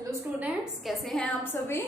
Hello students, कैसे हैं आप सभी।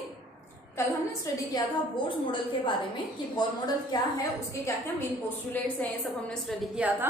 कल हमने स्टडी किया था बोर्स मॉडल के बारे में कि बोर मॉडल क्या है, उसके क्या क्या मेन पोस्टुलेट्स हैं, ये सब हमने स्टडी किया था।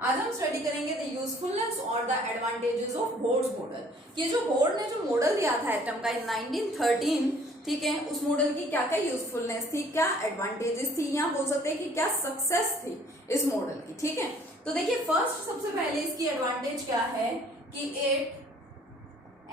आज हम स्टडी करेंगे द यूजफुलनेस और the advantages of Bohr's model. कि जो बोर्ड ने जो मॉडल दिया था एटम का इन 1913, ठीक है, उस मॉडल की क्या क्या यूजफुलनेस थी, क्या एडवांटेजेस थी, या बोल सकते हैं कि क्या सक्सेस थी इस मॉडल की। ठीक है, तो देखिए फर्स्ट सबसे पहले इसकी एडवांटेज क्या है कि it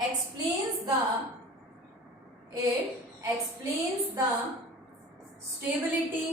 explains the stability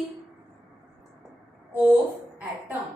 of atom।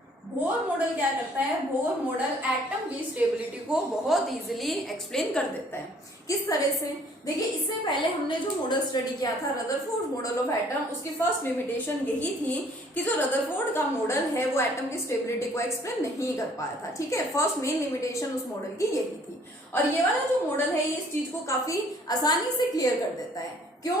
Bohr model क्या करता है, बोर मॉडल एटम की स्टेबिलिटी को बहुत इजीली एक्सप्लेन कर देता है। किस तरह से, देखिए इससे पहले हमने जो मॉडल स्टडी किया था रदरफोर्ड मॉडल ऑफ एटम, उसकी फर्स्ट लिमिटेशन यही थी कि जो रदरफोर्ड का मॉडल है वो एटम की स्टेबिलिटी को एक्सप्लेन नहीं कर पाया था। ठीक है, फर्स्ट मेन लिमिटेशन उस मॉडल की यही थी। और ये वाला जो मॉडल है ये इस चीज को काफी आसानी से क्लियर कर देता है। क्यों?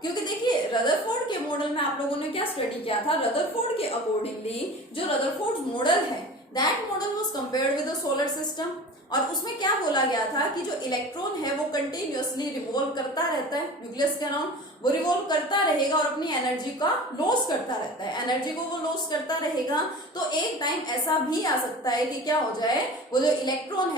क्योंकि देखिए रदरफोर्ड के मॉडल में आप लोगों ने क्या स्टडी किया था, रदरफोर्ड के अकॉर्डिंगली जो रदरफोर्ड मॉडल है that model was compared with the solar system. और उसमें क्या बोला गया था कि जो इलेक्ट्रॉन है वो कंटिन्यूअसली रिवॉल्व करता रहता है न्यूक्लियस के अराउंड, वो रिवॉल्व करता रहेगा और अपनी एनर्जी का लॉस करता रहता है, एनर्जी को वो लॉस करता रहेगा। तो एक टाइम ऐसा भी आ सकता है कि क्या हो जाए, वो जो इलेक्ट्रॉन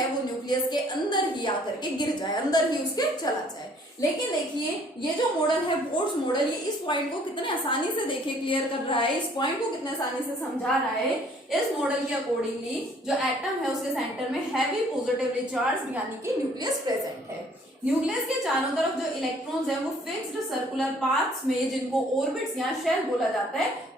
है वो न्यूक्लियस के अंदर ही आकर के गिर जाए, अंदर ही उसके चला जाए। लेकिन देखिए ये जो मॉडल है बोर्स मॉडल, ये इस पॉइंट को कितने आसानी से देखिए क्लियर कर रहा है, इस पॉइंट को कितने आसानी से समझा रहा है। इस मॉडल के अकॉर्डिंगली जो एटम है उसके सेंटर में हैवी पॉजिटिवली चार्ज यानी कि न्यूक्लियस प्रेजेंट है। न्यूक्लियस के चारों तरफ जो इलेक्ट्रॉन्स हैं वो फिक्स्ड सर्कुलर पाथ्स में, जिनको ऑर्बिट्स या शेल बोला जाता है,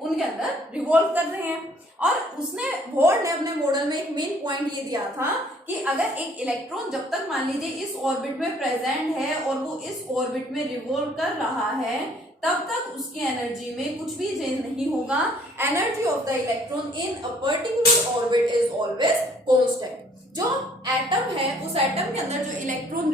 उनके अंदर रिवॉल्व कर रहे हैं। और उसने बोर्ड ने अपने मॉडल में एक मेन पॉइंट ये दिया था कि अगर एक इलेक्ट्रॉन जब तक मान लीजिए इस ऑर्बिट में प्रेजेंट है और वो इस ऑर्बिट में रिवॉल्व कर रहा है, तब तक उसकी एनर्जी में कुछ भी चेंज नहीं होगा। Energy of the electron in a particular orbit is always constant. जो एटम है उस एटम के अंदर जो इलेक्ट्रॉन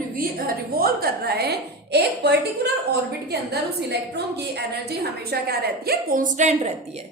रिवॉल्व कर रहा है एक पर्टिकुलर ऑर्बिट के अंदर, उस इलेक्ट्रॉन की एनर्जी हमेशा क्या रहती है, कांस्टेंट रहती है।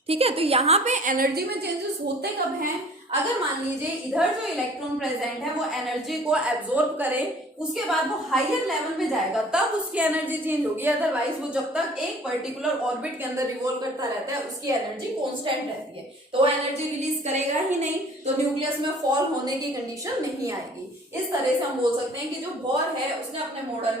ठीक है, तो यहाँ पे एनर्जी में चेंजेस होते कब हैं, अगर मान लीजिए इधर जो इलेक्ट्रॉन प्रेजेंट है वो एनर्जी को एब्जॉर्ब करे, उसके बाद वो हायर लेवल में जाएगा तब उसकी एनर्जी चेंज होगी। अदरवाइज वो जब तक एक पर्टिकुलर ऑर्बिट के अंदर रिवॉल्व करता रहता है उसकी एनर्जी कांस्टेंट रहती है, तो वो एनर्जी रिलीज करेगा ही नहीं, तो न्यूक्लियस में फॉल होने की कंडीशन नहीं आएगी। इस तरह से हम बोल सकते हैं कि जो बोर है उसने अपने मॉडल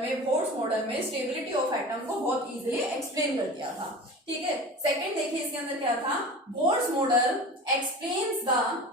में, बोर्स मॉडल में स्टेबिलिटी ऑफ एटम को बहुत इजीली एक्सप्लेन कर दिया था। ठीक है, सेकंड देखिए इसके अंदर क्या था, Bohr's model explains the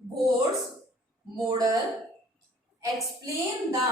Bohr's model explain the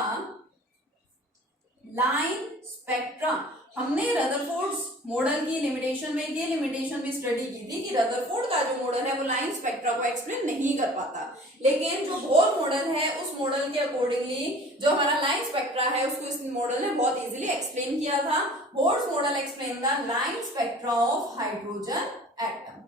line spectra। हमने रदरफोर्ड मॉडल की लिमिटेशन में ये लिमिटेशन भी स्टडी की थी कि रदरफोर्ड का जो मॉडल है वो लाइन स्पेक्ट्रा को एक्सप्लेन नहीं कर पाता, लेकिन जो बोर मॉडल है उस मॉडल के अकॉर्डिंगली जो हमारा लाइन स्पेक्ट्रा है उसको इस मॉडल ने बहुत इजीली एक्सप्लेन किया था। Bohr's model explain the line spectra of hydrogen atom.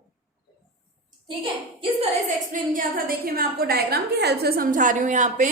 ठीक है, किस तरह से एक्सप्लेन किया था, देखिए मैं आपको डायग्राम की हेल्प से समझा रही हूँ। यहाँ पे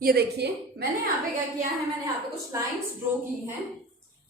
ये देखिए मैंने यहाँ पे क्या किया है, मैंने यहाँ पे कुछ लाइंस ड्रॉ की हैं।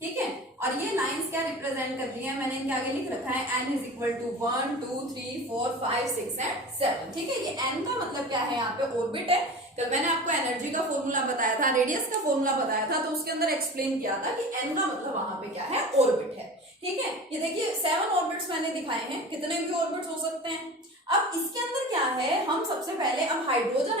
ठीक है, और ये लाइंस क्या रिप्रेजेंट कर रही है, मैंने इनके आगे लिख रखा है n is equal to 1 2 3 4 5 6 and 7। ठीक है, ये n का मतलब क्या है, यहाँ पे ऑर्बिट है। कल मैंने आपको एनर्जी का फॉर्मूला बताया था, रेडियस का फॉर्मूला बताया था, तो उसके अंदर एक्सप्लेन किया था कि n का मतलब वहां पे क्या है, ऑर्बिट है। ठीक है, ये देखिए 7 ऑर्बिट्स मैंने दिखाए हैं, कितने भी ऑर्बिट्स हो सकते हैं। अब इसके अंदर क्या है, हम सबसे पहले अब हाइड्रोजन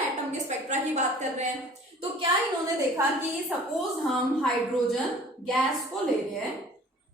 एटम के स्पेक्ट्रा की बात कर रहे हैं। तो क्या इन्होंने देखा कि सपोज हम हाइड्रोजन गैस को ले रहे हैं,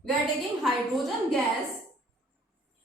we are taking hydrogen gas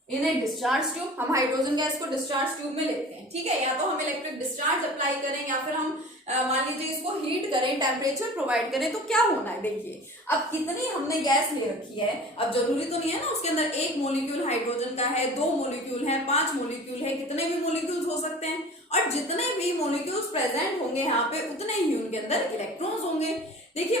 in a discharge tube. हम हाइड्रोजन गैस को डिस्चार्ज ट्यूब में लेते हैं। ठीक है, या तो हम इलेक्ट्रिक डिस्चार्ज अप्लाई करें या फिर हम मान लीजिए इसको हीट करें, टेम्परेचर प्रोवाइड करें, तो क्या होना है, देखिए अब कितनी हमने गैस ले रखी है। अब जरूरी तो नहीं है ना उसके अंदर एक मोलिक्यूल हाइड्रोजन का है, 2 मोलिक्यूल है, 5 मोलिक्यूल है, कितने भी मोलिक्यूल्स हो सकते हैं। और जितने भी मोलिक्यूल्स प्रेजेंट होंगे यहाँ पे उतने ही उनके अंदर इलेक्ट्रॉन्स होंगे। देखिए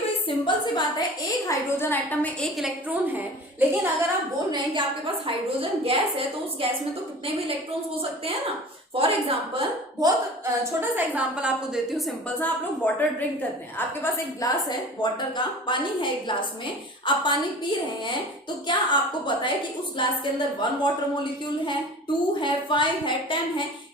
भाई सिंपल सी बात है, एक हाइड्रोजन एटम में एक इलेक्ट्रॉन है, लेकिन अगर आप बोल रहे हैं कि आपके पास हाइड्रोजन गैस है तो उस गैस में तो कितने भी इलेक्ट्रॉन्स हो सकते हैं ना। फॉर एग्जाम्पल बहुत छोटा सा एग्जाम्पल आपको देती हूँ सिंपल सा, आप लोग वाटर ड्रिंक करते हैं, आपके पास एक ग्लास है वाटर का, पानी है एक ग्लास में, आप पानी पी रहे हैं, तो क्या आपको पता है कि उस ग्लास के अंदर 1 वाटर मोलिक्यूल है, 2 है, 5 है, 10 है,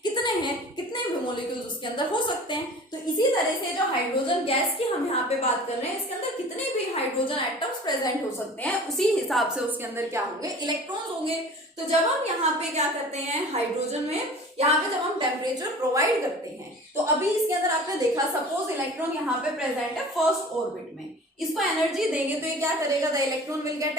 कितने हैं, कितने भी मोलिक्यूल्स उसके अंदर हो सकते हैं। तो इसी तरह से जो हाइड्रोजन गैस की हम यहाँ पे बात कर रहे हैं, इसके अंदर कितने भी हाइड्रोजन एटम्स प्रेजेंट हो सकते हैं, उसी हिसाब से उसके अंदर क्या होंगे, इलेक्ट्रॉन्स होंगे। तो जब हम यहाँ पे क्या करते हैं हाइड्रोजन में, यहाँ पे जब हम टेम्परेचर प्रोवाइड करते हैं, तो अभी इसके अंदर आपने देखा सपोज इलेक्ट्रॉन यहाँ पे प्रेजेंट है फर्स्ट ऑर्बिट में, इसको एनर्जी देंगे तो ये क्या करेगा, the electron will get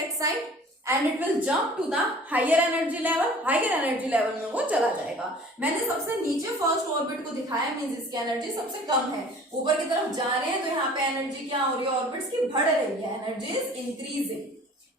excite and it will jump to the higher energy level, higher energy level में वो चला जाएगा। मैंने सबसे नीचे फर्स्ट ऑर्बिट को दिखाया, मींस इसकी एनर्जी सबसे कम है, ऊपर की तरफ जा रहे हैं तो यहाँ पे एनर्जी क्या हो रही है, ऑर्बिट्स की बढ़ रही है, एनर्जी इज इंक्रीजिंग।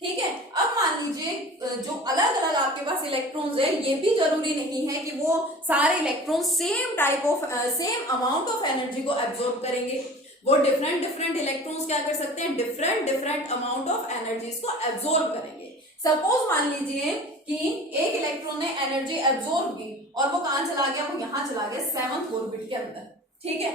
ठीक है, अब मान लीजिए जो अलग अलग आपके पास इलेक्ट्रॉन्स है, ये भी जरूरी नहीं है कि वो सारे electron same type of same amount of energy को एब्जॉर्ब करेंगे, वो डिफरेंट डिफरेंट इलेक्ट्रॉन्स क्या कर सकते हैं, different different amount of energies को एब्जॉर्ब करेंगे। सपोज मान लीजिए कि एक इलेक्ट्रॉन ने एनर्जी एब्जॉर्ब की और वो कहां चला गया, वो यहां चला गया सेवंथ ऑर्बिट के अंदर। ठीक है,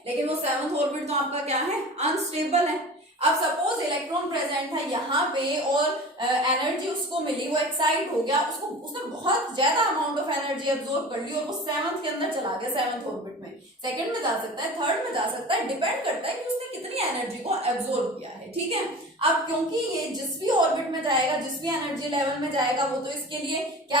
लेकिन वो सेवंथ ऑर्बिट तो आपका क्या है, अनस्टेबल है। अब सपोज इलेक्ट्रॉन प्रेजेंट था यहाँ पे और एनर्जी उसको मिली, वो एक्साइट हो गया, उसने बहुत ज्यादा अमाउंट ऑफ एनर्जी एब्जॉर्ब कर ली और वो सेवंथ के अंदर चला गया, सेवंथ ऑर्बिट में, सेकंड में जा सकता है, थर्ड में जा सकता है, डिपेंड करता है कि उसने कितनी एनर्जी को एब्जॉर्ब किया है। ठीक है, अब क्योंकि ये जिस भी ऑर्बिट में जाएगा, जिस भी एनर्जी लेवल में जाएगा, वो तो इसके लिए क्या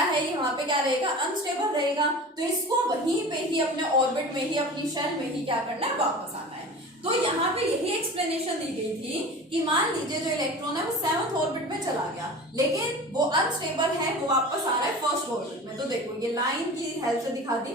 है, ये वहां पे क्या रहेगा, अनस्टेबल रहेगा, तो इसको वहीं पे ही अपने ऑर्बिट में ही, अपनी शेल में ही क्या करना है, वापस आना है। तो यहाँ पे यही एक्सप्लेनेशन दी गई थी कि मान लीजिए जो इलेक्ट्रॉन है वो सेवंथ ऑर्बिट में चला गया, लेकिन वो अनस्टेबल है, वो वापस आ रहा है फर्स्ट ऑर्बिट में। तो देखो ये लाइन की हेल्प से दिखा दी,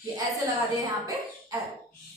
ये ऐसे लगा दिया यहाँ पे एरो।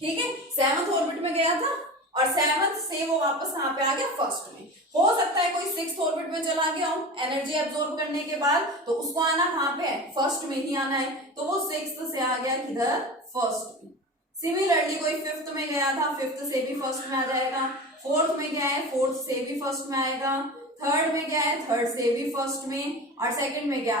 ठीक है, सेवंथ ऑर्बिट में गया था और सेवंथ से वो वापस यहाँ पे आ गया फर्स्ट में। हो सकता है कोई सिक्स्थ ऑर्बिट में चला गया हो एनर्जी एब्जॉर्ब करने के बाद, तो उसको आना कहाँ पे है, फर्स्ट में ही आना है, तो वो सिक्स्थ से आ गया किधर, फर्स्ट में। सिमिलरली कोई फिफ्थ में गया था, फिफ्थ से भी फर्स्ट में आ जाएगा, फोर्थ में गया है, फोर्थ से भी फर्स्ट में आएगा, थर्ड में गया है, थर्ड से भी फर्स्ट में, और सेकंड में गया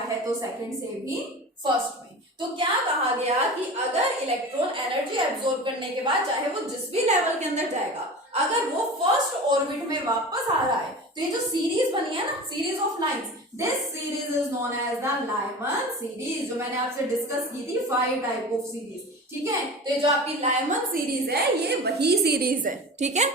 है तो सेकंड से भी फर्स्ट में। तो क्या कहा गया कि अगर इलेक्ट्रॉन एनर्जी एब्जॉर्ब करने के बाद चाहे वो जिस भी लेवल के अंदर जाएगा, अगर वो फर्स्ट ऑर्बिट में वापस आ रहा है, तो ये जो सीरीज बनी है ना, series of lines, this series is known as the Lyman series, जो मैंने आपसे डिस्कस की थी 5 टाइप ऑफ सीरीज। ठीक है, तो ये जो आपकी लाइमन सीरीज है ये वही सीरीज है। ठीक है,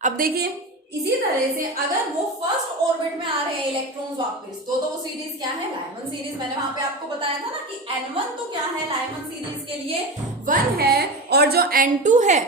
अब देखिए इसी तरह से अगर वो फर्स्ट ऑर्बिट में आ रहे हैं इलेक्ट्रॉन्स वापस, तो वो सीरीज क्या है, लाइमन सीरीज। मैंने वहां पे आपको बताया था ना कि N1 तो क्या है लाइमन सीरीज के लिए 1 है, और जो N2 है,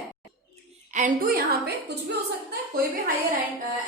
N2 यहाँ पे कुछ भी हो सकता है, कोई भी हायर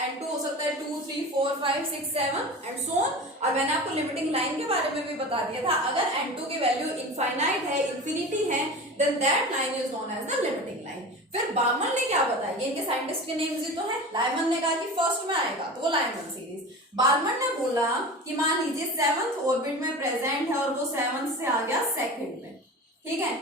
N2 हो सकता है, 2, 3, 4, 5, 6, 7 एंड सो ऑन। और मैंने आपको लिमिटिंग लाइन के बारे में भी बता दिया था, अगर N2 की वैल्यू इनफाइनाइट है, इंफिनिटी है, then that line is known as the limiting line. फिर बार्मन ने क्या बताया, ये इनके साइंटिस्ट के नेम्स ही तो है। लाइमन ने कहा कि फर्स्ट में आएगा तो वो लाइमन सीरीज। बार्मन ने बोला कि मान लीजिए सेवंथ ऑर्बिट में प्रेजेंट है और वो सेवंथ से आ गया सेकंड में। ठीक है,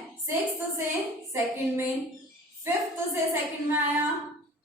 सिक्स्थ से सेकंड में, फिफ्थ से सेकंड में आया,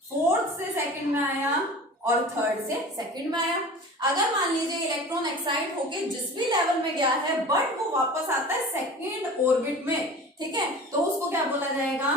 फोर्थ से सेकंड में आया और थर्ड से सेकंड में आया। अगर मान लीजिए इलेक्ट्रॉन एक्साइट होके जिस भी लेवल में गया है बट वो वापस आता है सेकंड ऑर्बिट में, ठीक है, तो उसको क्या बोला जाएगा,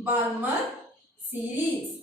बार्मर सीरीज।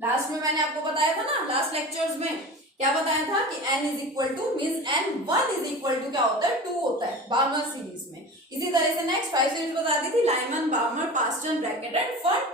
लास्ट में मैंने आपको बताया था ना, लास्ट लेक्चर्स में क्या बताया था कि n is equal to means N1 is equal to क्या होता है, 2 होता है बार्मर सीरीज में। इसी तरह से नेक्स्ट 5 सीरीज बता दी थी, Lyman, Balmer, Paschen, Brackett and Pfund.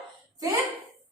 फिर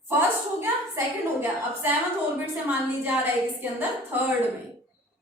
फर्स्ट हो गया, सेकंड हो गया, अब सेवंथ ऑर्बिट से मान लीजिए आ रहा है इसके अंदर थर्ड में,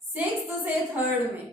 सिक्स्थ से थर्ड में,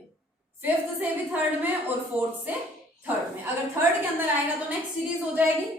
फिफ्थ से भी थर्ड में और फोर्थ से थर्ड में। अगर थर्ड के अंदर आएगा तो नेक्स्ट सीरीज हो जाएगी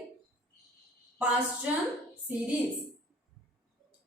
पास्टन सीरीज।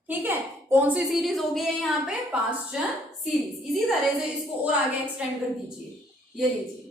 ठीक है, कौन सी सीरीज हो गई है यहाँ पे, पास्टन सीरीज। इसी तरह से इसको और आगे एक्सटेंड कर दीजिए, ये लीजिए,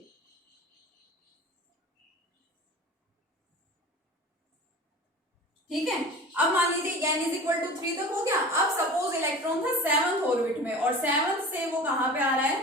ठीक है। अब मान लीजिए n इज इक्वल टू 3 तक हो गया। अब सपोज इलेक्ट्रॉन था सेवंथ ऑर्बिट में और सेवंथ से वो कहां पे आ रहा है,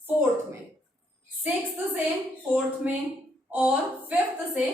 फोर्थ में, सिक्स्थ से फोर्थ में और फिफ्थ से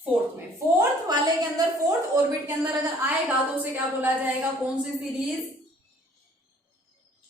फोर्थ में। फोर्थ वाले के अंदर, फोर्थ ऑर्बिट के अंदर अगर आएगा तो उसे क्या बोला जाएगा, कौन सी series,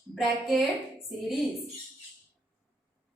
Brackett series.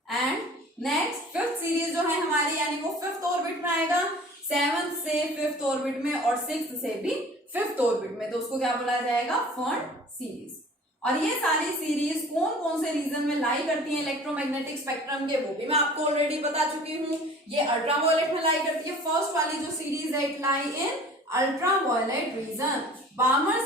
And next fifth series जो है हमारी, यानी वो फिफ्थ ऑर्बिट में आएगा, सेवंथ से फिफ्थ ऑर्बिट में और सिक्स्थ से भी फिफ्थ ऑर्बिट में, तो उसको क्या बोला जाएगा, फर्ड सीरीज। और ये सारी सीरीज कौन कौन से रीजन में लाई करती हैं इलेक्ट्रोमैग्नेटिक स्पेक्ट्रम के, वो भी मैं आपको ऑलरेडी बता चुकी हूँ। ये अल्ट्रावायलेट में लाई करती है, फर्स्ट वाली जो series series that lie in ultraviolet region. Balmer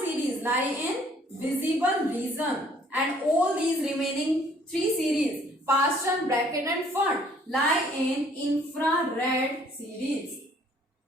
series lie in visible region, and all these remaining 3 series, Parston, Brackett and Ferd, lie in infrared series.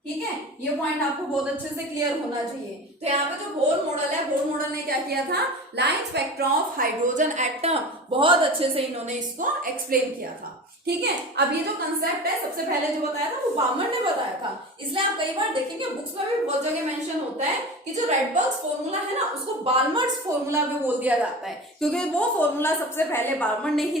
ठीक है, ये पॉइंट आपको बहुत अच्छे से क्लियर होना चाहिए। तो यहाँ पे जो बोर मॉडल है, बोर मॉडल ने क्या किया था, line spectra of hydrogen atom, बहुत अच्छे से इन्होंने इसको एक्सप्लेन किया था। ठीक है, अब ये जो कंसेप्ट है सबसे पहले जो बताया था वो बार्मर ने बताया था, इसलिए आप कई बार देखेंगे बुक्स में भी बहुत जगह मेंशन होता है कि जो रेडबर्ग्स फॉर्मूला है ना उसको बार्मर्स फॉर्मूला भी बोल दिया जाता है, क्योंकि वो फॉर्मूला सबसे पहले बार्मर ने ही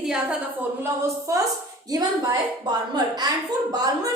दिया था। The formula was first given by Barmer and for Barmer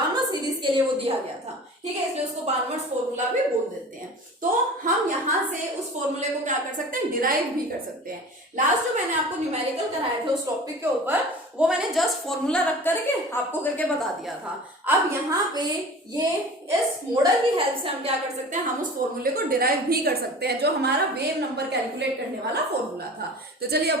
series के लिए वो दिया गया था। ठीक है, इसलिए उसको बार्मर्स फॉर्मूला भी बोल देते हैं। तो हम यहां से उस फॉर्मूले को क्या कर सकते हैं, डिराइव भी कर सकते हैं। लास्ट जो मैंने आपको न्यूमेरिकल कराए थे उस टॉपिक के ऊपर, वो मैंने जस्ट फॉर्मूला रख करके आपको करके बता दिया था। अब यहाँ पे ये इस मॉडल की हेल्प से हम क्या कर सकते हैं, हम उस फॉर्मूले को डिराइव भी कर सकते हैं, जो हमारा वेव नंबर कैलकुलेट करने वाला फॉर्मूला था। तो चलिए अब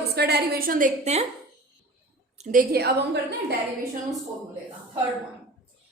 उसका डेरिवेशन देखते हैं। देखिए अब हम करते हैं डेरिवेशन उस फॉर्मूले का, थर्ड पॉइंट।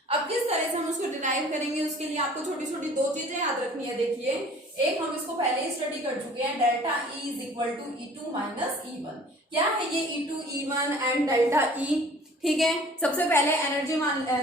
अब किस तरह से हम उसको डिराइव करेंगे, उसके लिए आपको छोटी छोटी 2 चीजें याद रखनी है। देखिए, एक हम इसको पहले ही स्टडी कर चुके हैं, delta E is equal to E2 minus E1। क्या है ये E2 E1 and delta E? ठीक है, सबसे पहले एनर्जी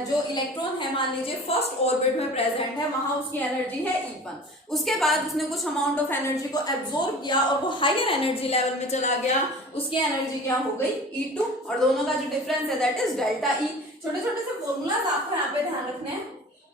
जो इलेक्ट्रॉन है मान लीजिए फर्स्ट ऑर्बिट में प्रेजेंट है, वहां उसकी एनर्जी है E1। उसके बाद उसने कुछ अमाउंट ऑफ एनर्जी को एब्जॉर्ब किया और वो हायर एनर्जी लेवल में चला गया, उसकी एनर्जी क्या हो गई, E2, और दोनों का जो डिफरेंस है दैट इज डेल्टा E। छोटे छोटे से फॉर्मूलाज आपको यहाँ पे ध्यान रखने हैं।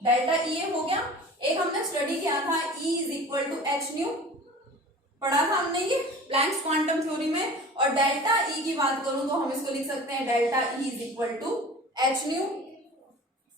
डेल्टा E हो गया, एक हमने स्टडी किया था E is equal to h nu, पढ़ा था हमने ये प्लैंक्स क्वांटम थ्योरी में। और डेल्टा E की बात करूं तो हम इसको लिख सकते हैं delta E is equal to h nu,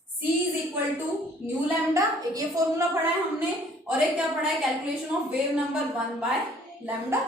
C is equal to nu lambda, एक ये फॉर्मूला पढ़ा है हमने, और एक क्या पढ़ा है, calculation of wave number 1 by lambda.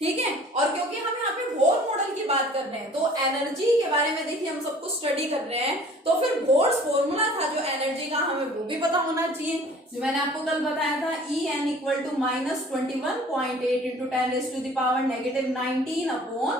ठीक है, और क्योंकि हम यहाँ पे बोर मॉडल की बात कर रहे हैं तो एनर्जी के बारे में देखिए हम सब कुछ स्टडी कर रहे हैं, तो फिर बोर्स फॉर्मूला था जो एनर्जी का, हमें वो भी पता होना चाहिए, जो मैंने आपको कल बताया था, En equal to minus 21.8 into 10⁻⁻⁻19 upon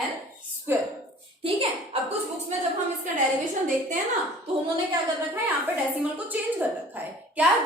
n square. ठीक है, अब कुछ बुक्स में जब हम इसका डेरिवेशन देखते हैं ना, तो उन्होंने क्या कर रखा है, यहाँ पे डेसिमल को चेंज कर रखा है। क्या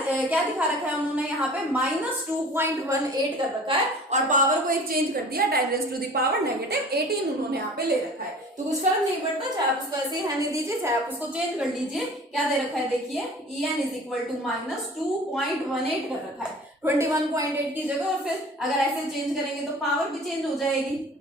दिखा रखा है उन्होंने यहाँ पे, -2.18 कर रखा है, और पावर को एक चेंज कर दिया, 10⁻⁻18 उन्होंने यहाँ पे ले रखा है। तो कुछ फर्क नहीं पड़ता, चाहे आप उसको ऐसे ही रहने दीजिए, चाहे आप उसको चेंज कर लीजिए। क्या दे रखा है देखिए, En इज इक्वल टू -2.18 कर रखा है 21.8 की जगह, और फिर अगर ऐसे चेंज करेंगे तो पावर भी चेंज हो जाएगी।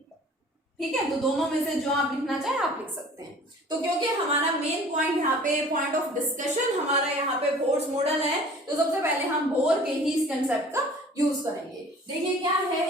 ठीक है, तो दोनों में से जो आप लिखना चाहे आप लिख सकते हैं। तो क्योंकि हमारा मेन पॉइंट यहाँ पे, पॉइंट ऑफ डिस्कशन हमारा यहाँ पे बोर्स मॉडल है, तो सबसे पहले हम बोर के ही इस कंसेप्ट का यूज करेंगे। देखिए क्या है,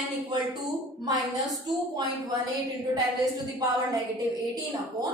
En equal to -2.18 into 10⁻⁻18 upon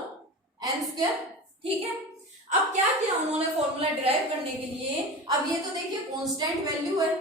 n square. ठीक है, अब क्या किया उन्होंने फॉर्मूला डिराइव करने के लिए, अब ये तो देखिए कांस्टेंट वैल्यू है,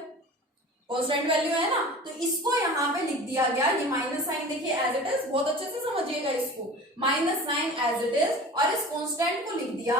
कांस्टेंट वैल्यू है ना, तो इसको यहाँ पे लिख दिया गया, ये माइनस साइन देखिए एज इट इज, बहुत अच्छे से समझिएगा इसको, minus sign as it is, और इस कांस्टेंट को लिख दिया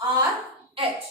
RH।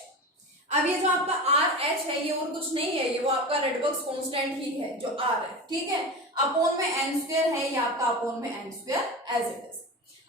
अब ये जो आपका RH है ये और कुछ नहीं है, ये वो आपका रेडबर्ग्स कांस्टेंट ही है जो R है। ठीक है, अपॉन में n स्क्वायर है, ये आपका अपॉन में n square as it is.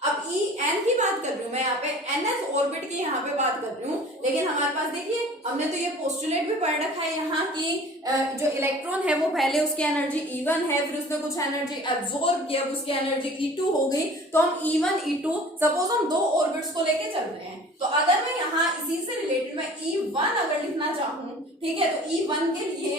अब En की बात कर रही हूं मैं यहाँ पे, ns ऑर्बिट की यहाँ पे बात कर रही हूँ, लेकिन हमारे पास देखिए हमने तो ये पोस्टुलेट भी पढ़ रखा है यहाँ की, जो इलेक्ट्रॉन है वो पहले उसकी एनर्जी E1 है, फिर उसने कुछ एनर्जी एब्जॉर्ब किया, उसकी एनर्जी E2 हो गई, तो हम E1 E2 सपोज हम 2 ऑर्बिट्स को लेके चल रहे हैं, तो अगर मैं यहाँ इसी से रिलेटेड मैं E1 अगर लिखना चाहूँ, ठीक है, तो E1 के लिए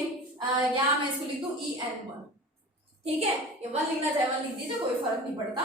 यहाँ मैं इसको लिख दूं En1। ठीक है, ये 1 लिखना चाहे 1 लिख दीजिए, कोई फर्क नहीं पड़ता।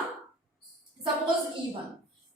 सपोज E1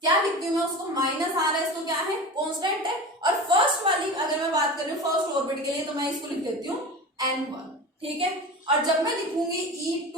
क्या लिखती हूँ मैं, उसको माइनस आ रहा है, इसको क्या है, कांस्टेंट है, और फर्स्ट वाली अगर मैं बात कर रही हूँ फर्स्ट ऑर्बिट के लिए, तो मैं इसको लिख देती हूँ N1। ठीक है, और जब मैं लिखूंगी E2,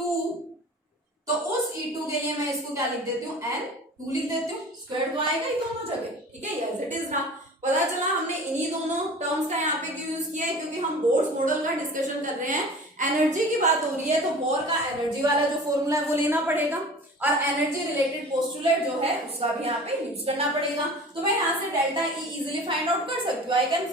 तो उस E2 के लिए मैं इसको क्या लिख देती हूँ, N2 लिख देती हूँ, स्क्वायर तो आएगा ही दोनों जगह। ठीक है, एज इट इज ना, पता चला हमने इन्हीं दोनों टर्म्स का यहाँ पे क्यों यूज किया है, क्योंकि हम बोर्स मॉडल का डिस्कशन कर रहे हैं, एनर्जी की बात हो रही है, तो बोर का एनर्जी वाला जो फॉर्मूला है वो लेना पड़ेगा, और एनर्जी रिलेटेड पोस्टुलेट जो है उसका भी यहाँ पे यूज करना पड़ेगा। तो मैं यहाँ से delta E easily find out कर सकती हूँ, I can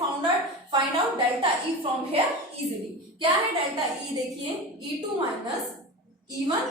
find out delta E from here easily. क्या है डेल्टा E, देखिए E2 माइनस E1,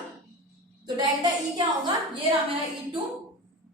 तो डेल्टा E क्या होगा, ये रहा मेरा E2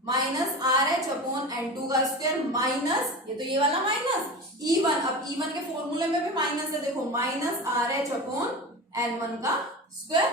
minus R H upon N two का स्क्वायर माइनस ये तो ये वाला माइनस E1, अब E1 के फॉर्मूले में भी माइनस है, देखो minus R H upon N1 का स्क्वायर।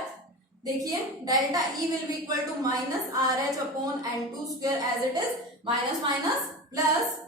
देखिए delta E will be equal to minus R H upon N2 square as it is minus minus plus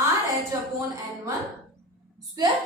R H upon N1 square.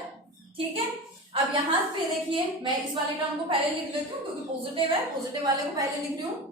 ठीक है, अब यहां पे देखिए मैं इस वाले टर्म को पहले लिख लेती हूँ क्योंकि पॉजिटिव है, पॉजिटिव वाले को पहले लिख रही हूँ।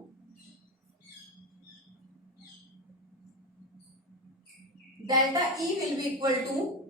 Delta E will be equal to,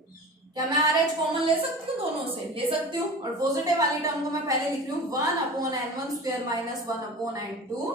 क्या मैं आर एच कॉमन ले सकती हूँ, दोनों से ले सकती हूँ, और पॉजिटिव वाली टर्म को मैं पहले लिख रही हूँ 1 upon N1 square minus 1 upon N2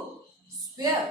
square.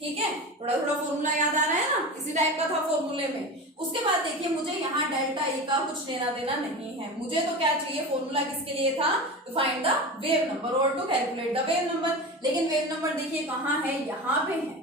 ठीक है, थोड़ा थोड़ा फॉर्मूला याद आ रहा है ना, इसी टाइप का था फॉर्मूले में। उसके बाद देखिए मुझे यहाँ डेल्टा E का कुछ लेना देना नहीं है, मुझे तो क्या चाहिए, फॉर्मूला किसके लिए था, to find the wave number और to calculate the wave number. लेकिन वेव नंबर देखिए कहाँ है, यहाँ पे है।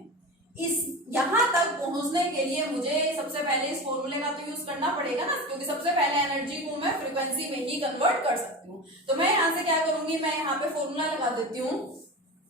इस यहां तक पहुंचने के लिए मुझे सबसे पहले इस फॉर्मूले का तो यूज करना पड़ेगा ना, क्योंकि सबसे पहले एनर्जी को मैं फ्रीक्वेंसी में ही कन्वर्ट कर सकती हूँ। तो मैं यहाँ से क्या करूंगी, मैं यहाँ पे फॉर्मूला लगा देती हूँ।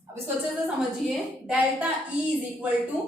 अब इसको अच्छे से समझिए, delta E is equal to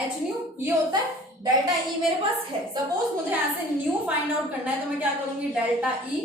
h nu, ये होता है डेल्टा E मेरे पास है। सपोज मुझे यहाँ से न्यू फाइंड आउट करना है तो मैं क्या करूंगी, delta E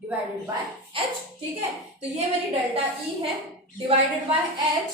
divided by H. ठीक है, तो ये मेरी डेल्टा E है डिवाइडेड बाय एच,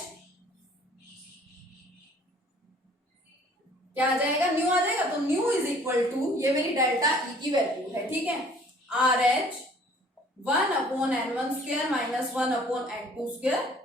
क्या आ जाएगा, न्यू आ जाएगा। तो न्यू इज इक्वल टू, ये मेरी डेल्टा E की वैल्यू है। ठीक है, R H 1 upon N1 square minus 1 upon N2 square.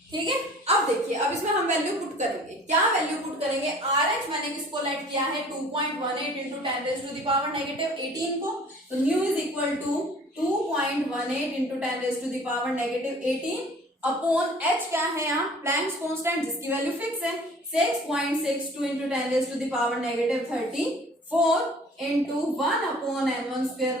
ठीक है, अब देखिए, अब इसमें हम वैल्यू पुट करेंगे, क्या वैल्यू पुट करेंगे, आर एच मैंने किसको लेट किया है 2.18 into 10 raise to the power negative 18 को, तो nu is equal to 2.18 into 10 raise to the power negative 18 upon h क्या है यहाँ, प्लैंक्स कांस्टेंट जिसकी वैल्यू फिक्स है 6.62 into 10 raise to the power negative 34 into 1 upon N1 square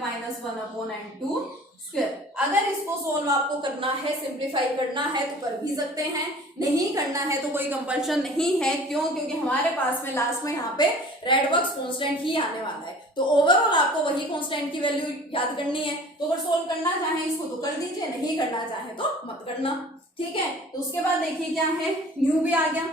minus 1 upon N2 square. अगर इसको solve आपको करना है, सिंप्लीफाई करना है तो कर भी सकते हैं, नहीं करना है तो कोई कंपल्शन नहीं है। क्यों, क्योंकि हमारे पास में लास्ट में यहाँ पे रेडबर्ग्स कांस्टेंट ही आने वाला है, तो ओवरऑल आपको वही कांस्टेंट की वैल्यू याद करनी है। तो अगर सोल्व करना चाहें इसको तो कर दीजिए, नहीं करना चाहें तो मत करना। ठीक है, तो उसके बाद देखिए क्या है, न्यू भी आ गया।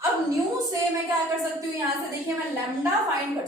अब न्यू से मैं क्या कर सकती हूँ, यहाँ से देखिए मैं लैम्डा फाइंड कर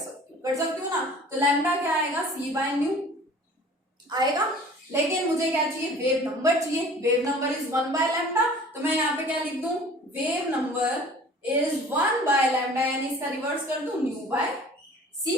सकती हूँ ना, तो लैम्डा क्या आएगा, C बाय न्यू आएगा। लेकिन मुझे क्या चाहिए, वेव नंबर चाहिए, wave number is 1 by lambda, तो मैं यहाँ पे क्या लिख दूं, wave number is 1 by lambda, यानी इसका रिवर्स कर दूं न्यू बाय C।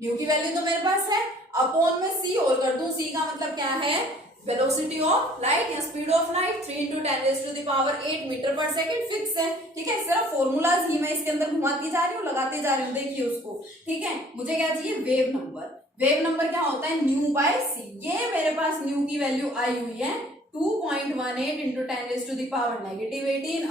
न्यू की वैल्यू तो मेरे पास है, अपॉन में C और कर दूं, C का मतलब क्या है, वेलोसिटी ऑफ लाइट या speed of light 3 into 10 raise to the power 8 metre पर सेकंड फिक्स है। ठीक है, सिर्फ फॉर्मूलाज ही मैं इसके अंदर घुमाती जा रही हूँ, लगाती जा रही हूँ, देखिए उसको। ठीक है, मुझे क्या चाहिए, वेव नंबर। वेव नंबर क्या होता है, न्यू बाय C। ये मेरे पास न्यू की वैल्यू आई हुई है 2.18 into 10 raise to the power negative 18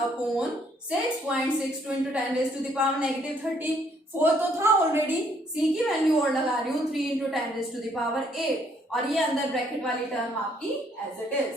अपॉन 6.62 into 10 raise to the power negative 13। 4 तो था ऑलरेडी, C की वैल्यू और लगा रही हूँ 3 into 10 raise to the power 8, और ये अंदर ब्रैकेट वाली टर्म आपकी एज इट इज।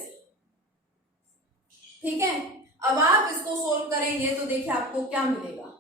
ठीक है, अब आप इसको सोल्व करेंगे तो देखिए आपको क्या मिलेगा,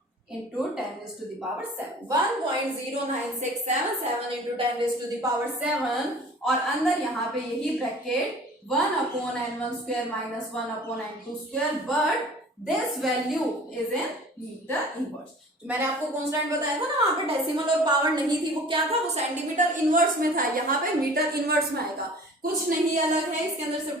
into 10 raise to the power 7, 1.0967 into 10 raise to the power 7, और अंदर यहाँ पे यही bracket 1 upon N1 square minus 1 upon N2 square, but this value is in metre inverse. तो मैंने आपको कांस्टेंट बताया था ना, वहां पे डेसिमल और पावर नहीं थी, वो क्या था, वो सेंटीमीटर इनवर्स में था, यहाँ पे मीटर इनवर्स में आएगा। कुछ नहीं अलग है इसके अंदर, सिर्फ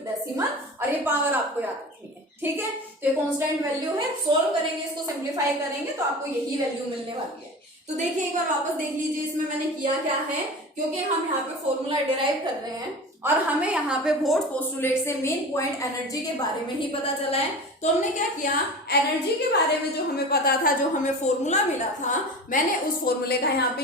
डेसिमल और ये पावर आपको याद रखनी है। ठीक है, तो ये कांस्टेंट वैल्यू है, सोल्व करेंगे इसको, सिंप्लीफाई करेंगे तो आपको यही वैल्यू मिलने वाली है। तो देखिए एक बार वापस देख लीजिए इसमें मैंने किया क्या है, क्योंकि हम यहाँ पे फॉर्मूला डिराइव कर रहे हैं और हमें यहाँ पे वोल्ट्स पोस्टुलेट से मेन पॉइंट एनर्जी के बारे में ही पता चला है, तो हमने क्या किया, एनर्जी के बारे में जो हमें पता था, जो हमें फॉर्मूला मिला था, मैंने उस फॉर्मूले का यहाँ पे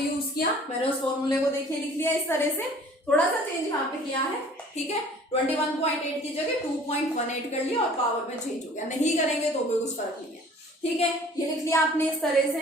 यूज किया। मैंने उस फॉर्मूले को देखिए लिख लिया इस तरह से, थोड़ा सा चेंज यहाँ पे किया है। ठीक है, 21.8 की जगह 2.18 कर लिया और पावर में चेंज हो गया, नहीं करेंगे तो भी कुछ फर्क नहीं है। ठीक है, ये लिख लिया आपने इस तरह से,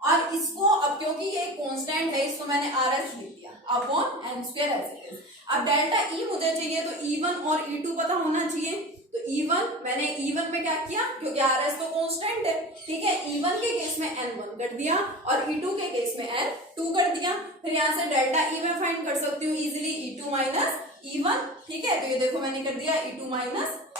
और इसको अब क्योंकि ये कांस्टेंट है, इसको मैंने आर एच लिख दिया upon N square as it is. अब डेल्टा ई मुझे चाहिए तो E1 और E2 पता होना चाहिए, तो E1 मैंने E1 में क्या किया, क्योंकि आर एच तो कांस्टेंट है। ठीक है, E1 के केस में N1 कर दिया और E2 के केस में N2 कर दिया। फिर यहाँ से डेल्टा ई में फाइंड कर सकती हूँ इजिली, E2 माइनस E1, ठीक है। तो ये देखो मैंने कर दिया E2 माइनस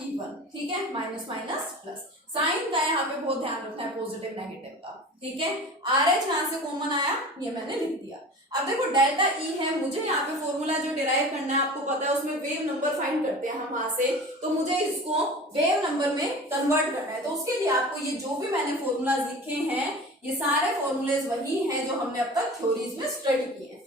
E1, ठीक है, माइनस माइनस प्लस। साइन का यहाँ पे बहुत ध्यान रखना है, पॉजिटिव नेगेटिव का, ठीक है। RH यहाँ से कॉमन आया, ये मैंने लिख दिया। अब देखो डेल्टा E है, मुझे यहाँ पे फॉर्मूला जो डिराइव करना है आपको पता है, उसमें वेव नंबर फाइंड करते हैं हम वहां से, तो मुझे इसको वेव नंबर में कन्वर्ट करना है। तो उसके लिए आपको ये जो भी मैंने फॉर्मूलाज लिखे हैं, ये सारे फॉर्मूलेज वही हैं जो हमने अब तक थ्योरीज में स्टडी किए हैं,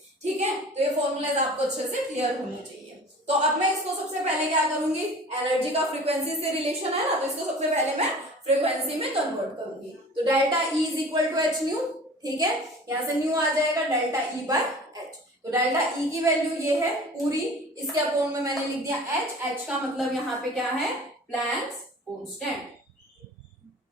ठीक है। तो ये फॉर्मूलेज आपको अच्छे से क्लियर होने चाहिए। तो अब मैं इसको सबसे पहले क्या करूंगी, एनर्जी का फ्रीक्वेंसी से रिलेशन है ना, तो इसको सबसे पहले मैं फ्रीक्वेंसी में कन्वर्ट करूंगी। तो delta E is equal to h nu, ठीक है, यहाँ से न्यू आ जाएगा डेल्टा E बाय एच। तो डेल्टा E की वैल्यू ये है पूरी, इसके अपोन में मैंने लिख दिया एच। एच का मतलब यहाँ पे क्या है, प्लैंक्स कांस्टेंट,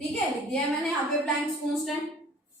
ठीक है, लिख दिया है मैंने यहाँ पे प्लैंक्स कांस्टेंट,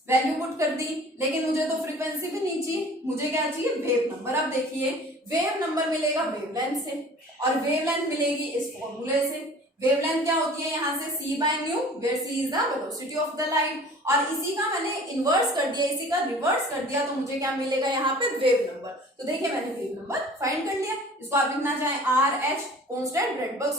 वैल्यू पुट कर दी। लेकिन मुझे तो फ्रीक्वेंसी भी नहीं चाहिए, मुझे क्या चाहिए, वेव नंबर। अब देखिए वेव नंबर मिलेगा वेवलेंथ से, और वेवलेंथ मिलेगी इस फॉर्मूले से। वेवलेंथ क्या होती है यहाँ से, c by nu, where c is the velocity of the light, और इसी का मैंने इनवर्स कर दिया, इसी का रिवर्स कर दिया, तो मुझे क्या मिलेगा यहाँ पे, वेव नंबर। तो देखिए मैंने वेव नंबर फाइंड कर लिया। इसको आप लिखना चाहें RH कांस्टेंट, रेडबर्ग्स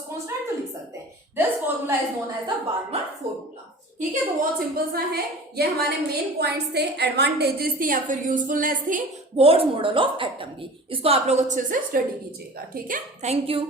कांस्टेंट तो लिख सकते हैं। This formula is known as the Balmer formula, ठीक है। तो बहुत सिंपल सा है, ये हमारे मेन पॉइंट्स थे, एडवांटेजेस थी या फिर यूजफुलनेस थी बोर्ड्स मॉडल ऑफ एटम की। इसको आप लोग अच्छे से स्टडी कीजिएगा, ठीक है। Thank you.